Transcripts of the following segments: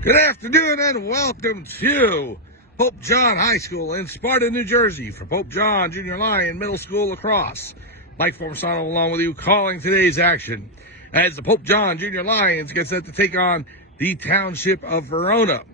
Good afternoon and welcome to Pope John High School in Sparta, New Jersey for Pope John Junior Lion Middle School Lacrosse. Mike Formasano along with you calling today's action as the Pope John Junior Lions get set to take on the Township of Verona.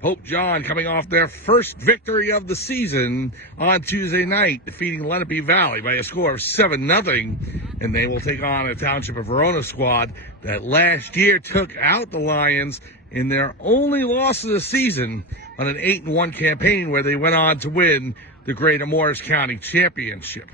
Pope John coming off their first victory of the season on Tuesday night, defeating Lenape Valley by a score of 7-0, and they will take on a Township of Verona squad that last year took out the Lions in their only loss of the season on an 8-1 campaign where they went on to win the Greater Morris County Championship.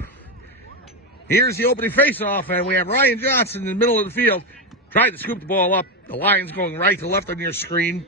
Here's the opening face-off, and we have Ryan Johnson in the middle of the field trying to scoop the ball up. The Lions going right to left on your screen.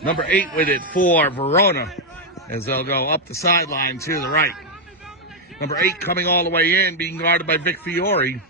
Number 8 with it for Verona as they'll go up the sideline to the right. Number 8 coming all the way in, being guarded by Vic Fiore.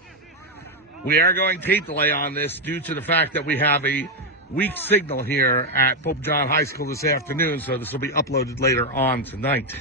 We are going tape delay on this due to the fact that we have a weak signal here at Pope John High School this afternoon, so this will be uploaded later on tonight.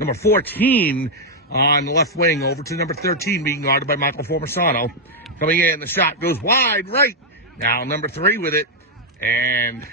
Number 14 on the left wing over to number 13, being guarded by Michael Formasano. Coming in, the shot goes wide right. Now number 3 with it, and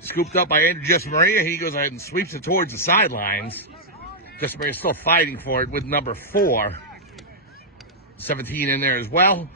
scooped up by Andrew Jessamaria. He goes ahead and sweeps it towards the sidelines. Jessamaria still fighting for it with number 4. 17 in there as well.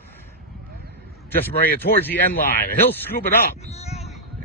Jessamaria towards the end line. He'll scoop it up.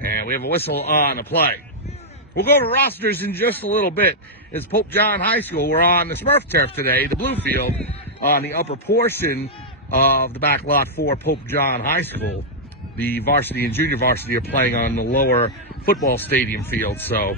And we have a whistle on the play. We'll go over rosters in just a little bit. It's Pope John High School. We're on the Smurf turf today, the blue field, on the upper portion of the back lot for Pope John High School. The varsity and junior varsity are playing on the lower football stadium field. So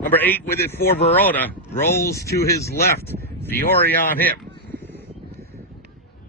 number 8 with it for Verona. Rolls to his left. Fiore on him.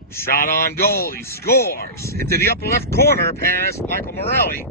Shot on goal. He scores. Into the upper left corner past Michael Morelli.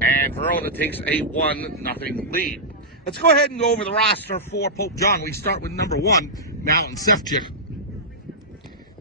And Verona takes a 1-0 lead. Let's go ahead and go over the roster for Pope John. We start with number 1, Mountain Sefcik.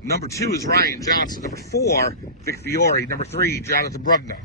Number 2 is Ryan Johnson. Number 4, Vic Fiore. Number 3, Jonathan Brugna.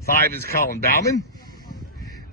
5 is Colin Bauman.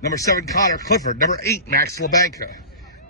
Number 7, Connor Clifford. Number 8, Max LaBanca.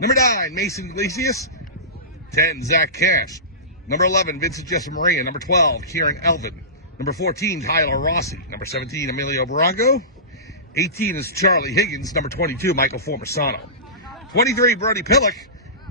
Number 9, Mason Iglesias. 10, Zach Cash. Number 11, Vincent Jessamaria. Number 12, Kieran Elvin. Number 14, Tyler Rossi. Number 17, Emilio Barango. 18 is Charlie Higgins. Number 22, Michael Formasano. 23, Brody Pillock.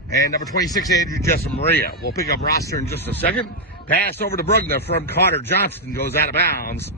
And number 26, Andrew Jessamaria. We'll pick up roster in just a second. Pass over to Brugna from Carter Johnston. Goes out of bounds.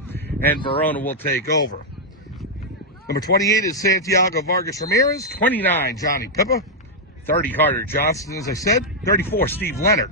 And Verona will take over. Number 28 is Santiago Vargas Ramirez. 29, Johnny Pippa. 30, Carter Johnston, as I said. 34, Steve Leonard.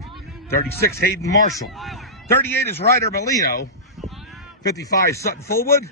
36, Hayden Marshall. 38 is Ryder Molino. 55, Sutton Fullwood.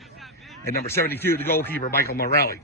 And number 72, the goalkeeper, Michael Morelli.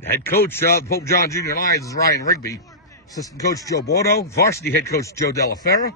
The head coach of Pope John Junior Lions is Ryan Rigby. Assistant coach, Joe Bordeaux. Varsity head coach, Joe Della Ferra.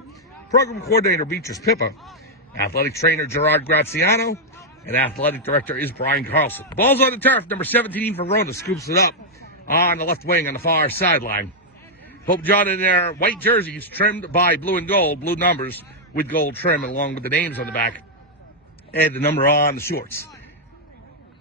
Program coordinator, Beatrice Pippa. Athletic trainer, Gerard Graziano. And athletic director is Brian Carlson. The ball's on the turf. Number 17 for Verona scoops it up on the left wing on the far sideline. Pope John in their white jerseys trimmed by blue and gold, blue numbers with gold trim along with the names on the back and the number on the shorts.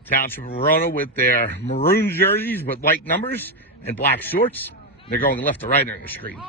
Township of Verona with their maroon jerseys with white numbers and black shorts. They're going left to right on the screen.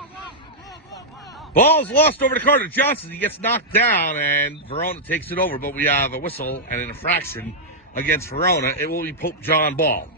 Ball's lost over to Carter Johnson. He gets knocked down and Verona takes it over, but we have a whistle and an infraction against Verona. It will be Pope John ball.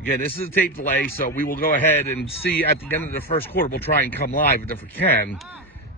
Again, this is a tape delay, so we will go ahead and see at the end of the first quarter. We'll try and come live, and if we can,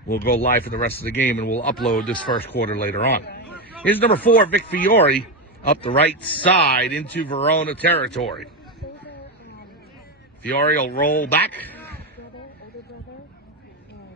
we'll go live for the rest of the game, and we'll upload this first quarter later on. Here's number 4, Vic Fiore, up the right side into Verona territory. Fiore will roll back.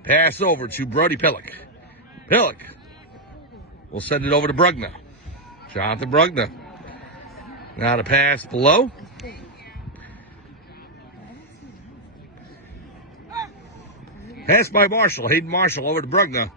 Pass over to Brody Pillock. Pillock will send it over to Brugna. Jonathan Brugna. Now to pass below. Pass by Marshall. Hayden Marshall over to Brugna.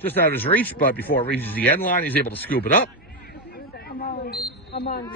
Just out of his reach, but before it reaches the end line, he's able to scoop it up.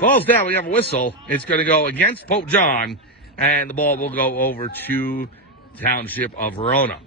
Falls down. We have a whistle. It's going to go against Pope John, and the ball will go over to Township of Verona.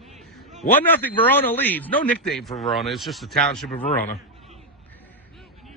1-0 Verona leads. No nickname for Verona. It's just the Township of Verona.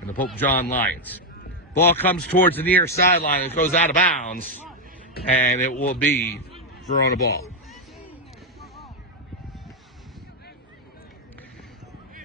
And the Pope John Lions. Ball comes towards the near sideline. It goes out of bounds, and it will be Verona ball.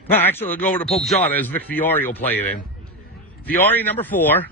No, actually, we'll go over to Pope John as Vic Fiore will play it in. Fiore, number 4.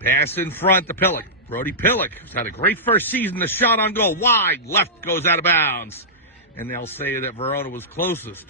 Pass in front to Pillock. Brody Pillock, who's had a great first season. The shot on goal. Wide. Left goes out of bounds. And they'll say that Verona was closest.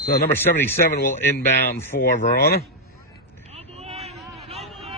So number 77 will inbound for Verona.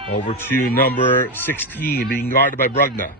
Over to number 16, being guarded by Brugna.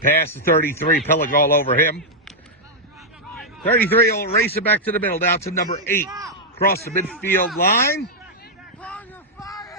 Pass to 33, Pillock all over him. 33 will race it back to the middle, down to number 8. Across the midfield line.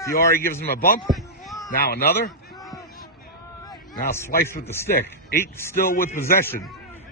Fiore gives him a bump. Now another. Now swipes with the stick. 8 still with possession.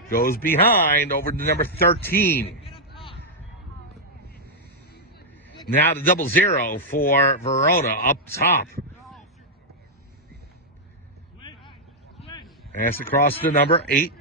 Goes behind over to number 13. Now the 0-0 for Verona up top. Pass across to number 8.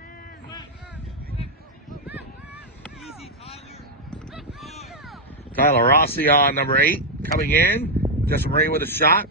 Tyler Rossi on number 8. Coming in. Justin Murray with a shot.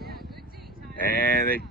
And it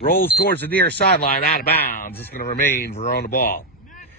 rolls towards the near sideline, out of bounds. It's going to remain Verona ball.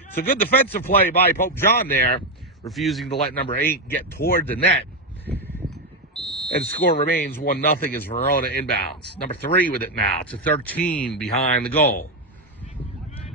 It's a good defensive play by Pope John there, refusing to let number 8 get toward the net. And the score remains 1-0 as Verona inbounds. Number 3 with it now to 13 behind the goal.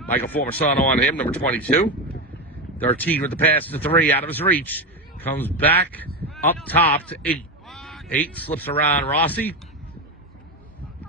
Michael Formasano on him, number 22. 13 with the pass to 3, out of his reach. Comes back up top to 8. 8 slips around Rossi.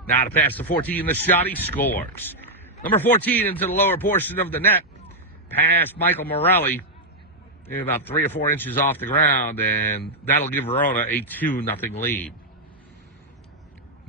Now to pass to 14, the shot, he scores. Number 14 into the lower portion of the net. Past Michael Morelli. Maybe about 3 or 4 inches off the ground, and that'll give Verona a 2-0 lead.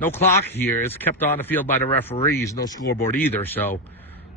No clock here. It's kept on the field by the referees. No scoreboard either, so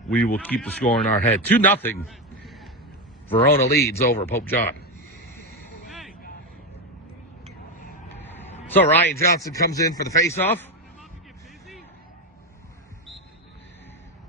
we will keep the score in our head. 2-0. Verona leads over Pope John. So Ryan Johnson comes in for the faceoff.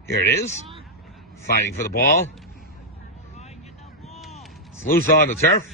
Here it is. Fighting for the ball. It's loose on the turf.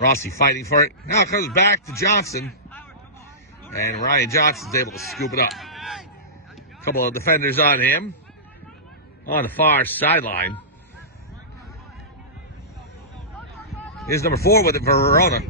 Rossi fighting for it. Now it comes back to Johnson. And Ryan Johnson's able to scoop it up. A couple of defenders on him. On the far sideline. Here's number 4 with it for Verona.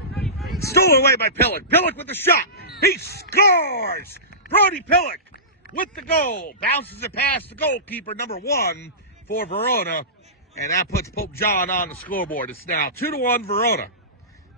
Stolen away by Pillock. Pillock with the shot. He scores! Brody Pillock with the goal. Bounces it past the goalkeeper, number 1 for Verona. And that puts Pope John on the scoreboard. It's now 2-1 Verona.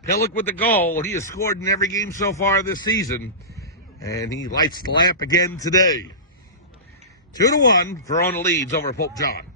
Pillock with the goal. He has scored in every game so far this season. And he lights the lamp again today. 2-1, Verona leads over Pope John.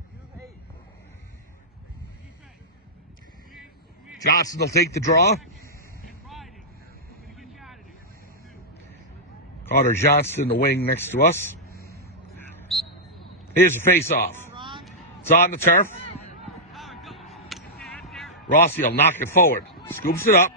Johnson will take the draw. Carter Johnston, the wing next to us. Here's a face-off. It's on the turf. Rossi will knock it forward. Scoops it up.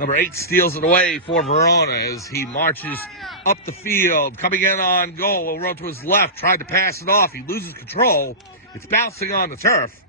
Number 8 steals it away for Verona as he marches up the field. Coming in on goal. Will run to his left. Tried to pass it off. He loses control. It's bouncing on the turf.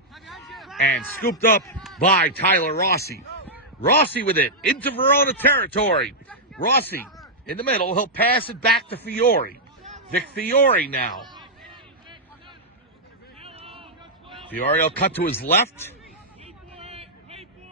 And scooped up by Tyler Rossi. Rossi with it into Verona territory. Rossi in the middle. He'll pass it back to Fiore. Vic Fiore now. Fiore will cut to his left.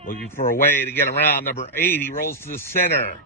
Looking for a way to get around number 8. He rolls to the center.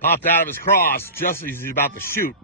Popped out of his cross just as he's about to shoot.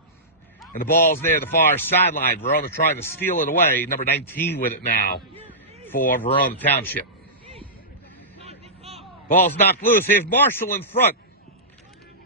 And the ball's near the far sideline. Verona trying to steal it away. Number 19 with it now for Verona Township. Ball's knocked loose. Here's Marshall in front.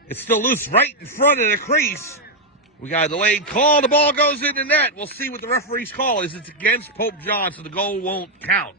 It's still loose right in front of the crease. We got a delayed call. The ball goes in the net. We'll see what the referee's call is. It's against Pope John, so the goal won't count.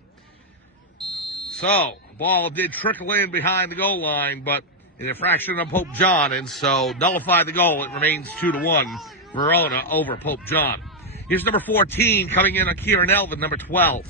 So, the ball did trickle in behind the goal line, but an infraction on Pope John, and so nullify the goal. It remains 2-1. Verona over Pope John. Here's number 14 coming in on Kieran Elvin, number 12.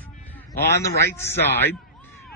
On the right side.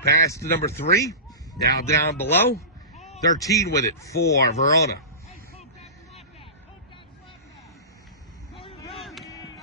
Pass to number 3. Now down below. 13 with it for Verona.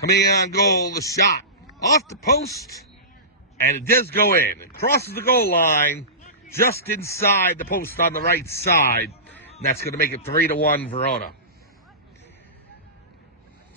Coming in on goal, the shot. Off the post. And it does go in. It crosses the goal line just inside the post on the right side. And that's going to make it 3-1 Verona.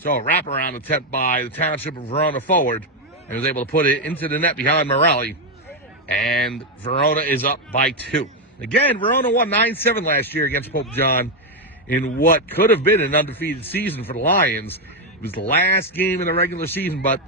So a wraparound attempt by the Township of Verona forward, and was able to put it into the net behind Morelli. And Verona is up by 2. Again, Verona won 9-7 last year against Pope John in what could have been an undefeated season for the Lions. It was the last game in the regular season, but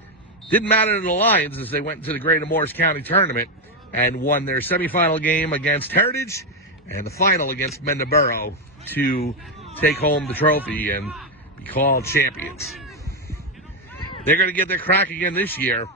didn't matter to the Lions as they went into the Greater Morris County Tournament and won their semifinal game against Heritage and the final against Mendaburo to take home the trophy and be called champions. They're going to get their crack again this year,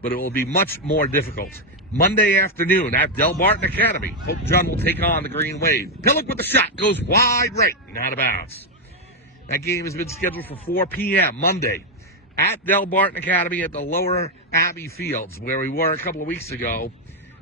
but it will be much more difficult. Monday afternoon at Del Barton Academy, Pope John will take on the Green Wave. Pillock with the shot, goes wide right, and out of bounds. That game has been scheduled for 4 p.m. Monday at Del Barton Academy at the Lower Abbey Fields, where we were a couple of weeks ago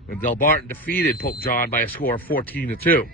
when Del Barton defeated Pope John by a score of 14-2.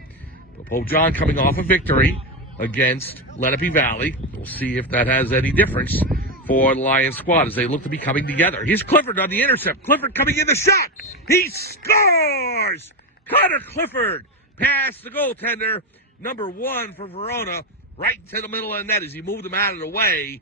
But Pope John coming off a victory against Lenape Valley. We'll see if that has any difference for the Lions squad as they look to be coming together. Here's Clifford on the intercept. Clifford coming in the shot. He scores! Connor Clifford past the goaltender, number 1 for Verona, right to the middle of the net as he moved him out of the way.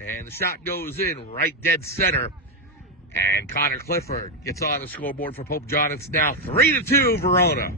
And the shot goes in right dead center. And Connor Clifford gets on the scoreboard for Pope John. It's now 3-2 Verona.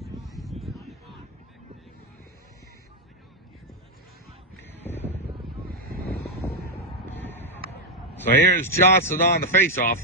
So here's Johnson on the faceoff.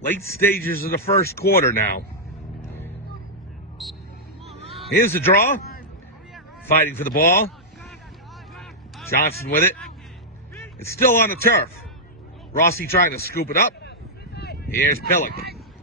Late stages of the first quarter now. Here's the draw. Fighting for the ball. Johnson with it. It's still on the turf. Rossi trying to scoop it up. Here's Pillock.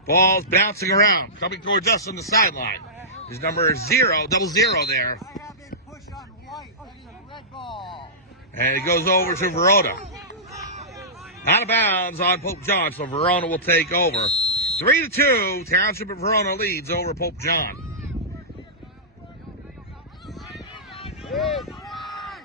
Ball's bouncing around. Coming towards us on the sideline. His number is 0 there. And it goes over to Verona. Out of bounds on Pope John, so Verona will take over. 3-2, Township of Verona leads over Pope John.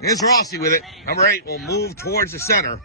Here's Rossi with it. Number 8 will move towards the center.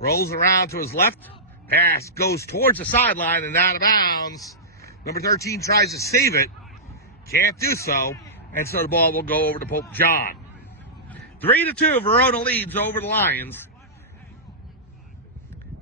Rolls around to his left. Pass goes towards the sideline and out of bounds. Number 13 tries to save it. Can't do so. And so the ball will go over to Pope John. 3-2, Verona leads over the Lions.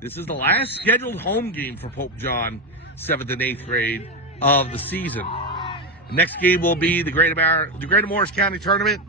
This is the last scheduled home game for Pope John, 7th and 8th grade of the season. The next game will be the Greater Morris County Tournament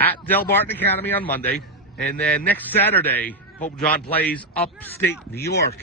at Del Barton Academy on Monday. And then next Saturday, Pope John plays upstate New York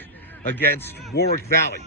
against Warwick Valley.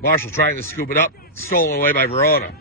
Marshall trying to scoop it up, stolen away by Verona.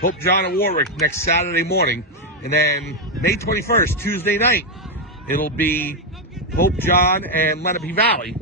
Pope John and Warwick next Saturday morning. And then May 21st, Tuesday night, it'll be Pope John and Lenape Valley.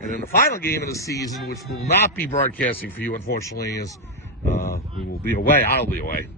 And then the final game of the season, which will not be broadcasting for you, unfortunately, is we will be away. I'll be away.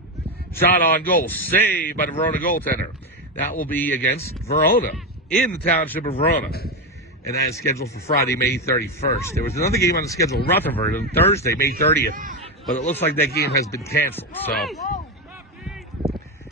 Shot on goal, saved by the Verona goaltender. That will be against Verona in the Township of Verona. And that is scheduled for Friday, May 31st. There was another game on the schedule, Rutherford, on Thursday, May 30th. But it looks like that game has been canceled. So,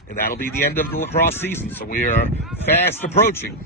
and that'll be the end of the lacrosse season. So we are fast approaching.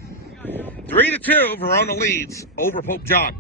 3-2, Verona leads over Pope John.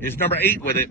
Is number 8 with it.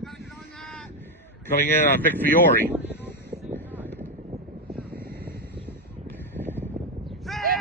Coming in on Vic Fiore.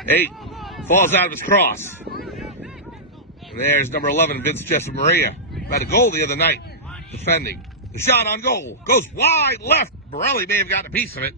8 falls out of his cross. And there's number 11, Vince Jessamaria. Had a goal the other night, defending. The shot on goal goes wide left. Borelli may have gotten a piece of it.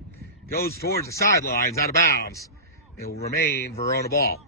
Goes towards the sidelines, out of bounds. It will remain Verona ball.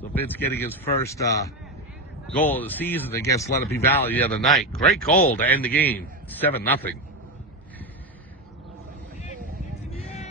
So Vince getting his first goal of the season against Lenape Valley the other night. Great goal to end the game, 7-0.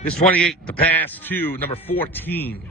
This 28, the pass to number 14.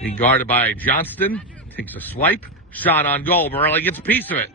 Being guarded by Johnston. Takes a swipe. Shot on goal. Borelli gets a piece of it.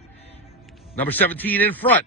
Number 17 in front.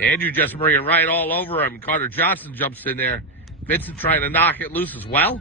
Andrew Jessamaria right all over him. Carter Johnson jumps in there. Vincent trying to knock it loose as well.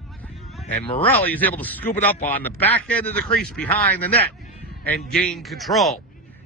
And Morelli is able to scoop it up on the back end of the crease behind the net and gain control.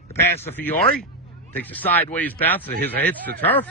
The pass to Fiore. Takes a sideways bounce and hits the turf.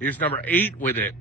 Here's number 8 with it.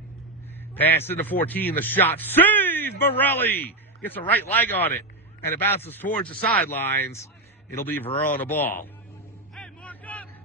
Pass into 14. The shot. Save Morelli. Gets a right leg on it. And it bounces towards the sidelines. It'll be Verona ball.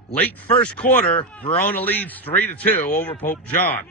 Late first quarter, Verona leads 3-2 over Pope John.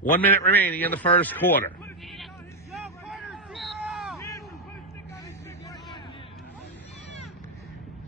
1 minute remaining in the first quarter.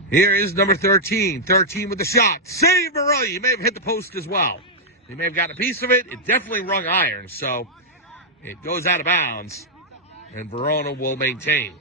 Here is number 13. 13 with the shot. Save Morelli. He may have hit the post as well. He may have gotten a piece of it. It definitely rung iron, so it goes out of bounds, and Verona will maintain.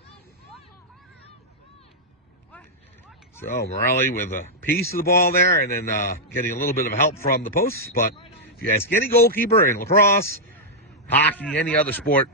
So Morelli with a piece of the ball there, and then getting a little bit of help from the posts. But if you ask any goalkeeper in lacrosse, hockey, any other sport,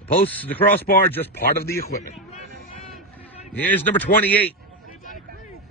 the posts and the crossbar are just part of the equipment. Here's number 28.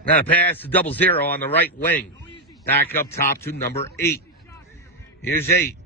Now a pass to 0-0 on the right wing. Back up top to number 8. Here's 8.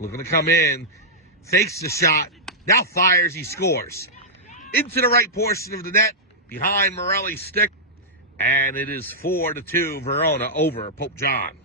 Looking to come in. Fakes the shot. Now fires. He scores. Into the right portion of the net. Behind Morelli's stick. And it is 4-2 Verona over Pope John.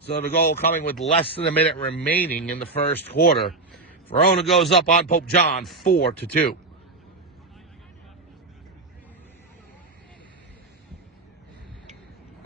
So the goal coming with less than a minute remaining in the first quarter. Verona goes up on Pope John 4-2.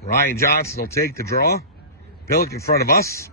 Ryan Johnson will take the draw. Billick in front of us.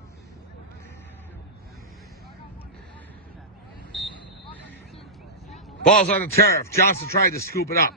Ball's on the turf. Johnson tried to scoop it up.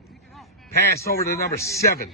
Pass over to number 7.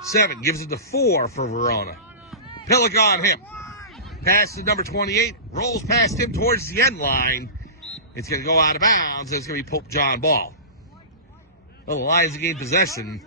7 gives it to 4 for Verona. Billick on him. Pass to number 28. Rolls past him towards the end line. It's going to go out of bounds. It's going to be Pope John ball. Well, the Lions gain possession.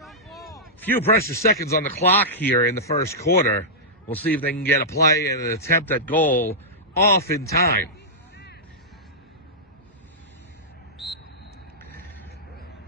Few precious seconds on the clock here in the first quarter. We'll see if they can get a play and an attempt at goal off in time.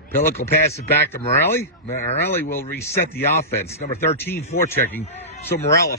Billick will pass it back to Morelli. Morelli will reset the offense. Number 13 forechecking. So Morelli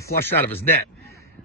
flushed out of his net.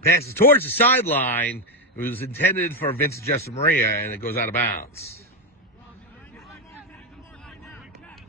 Passes towards the sideline. It was intended for Vincent Jessamaria, and it goes out of bounds.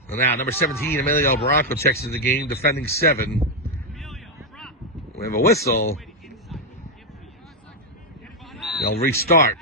Well, now, number 17, Emilio Barranco checks into the game, defending 7. We have a whistle. They'll restart.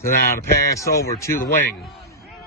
So now to pass over to the wing.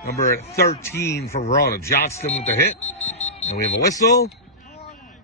Number 13 for Verona. Johnston with the hit. And we have a whistle.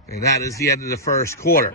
And that is the end of the first quarter.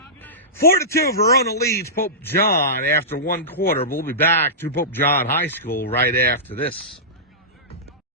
4-2, Verona leads Pope John after 1 quarter. We'll be back to Pope John High School right after this.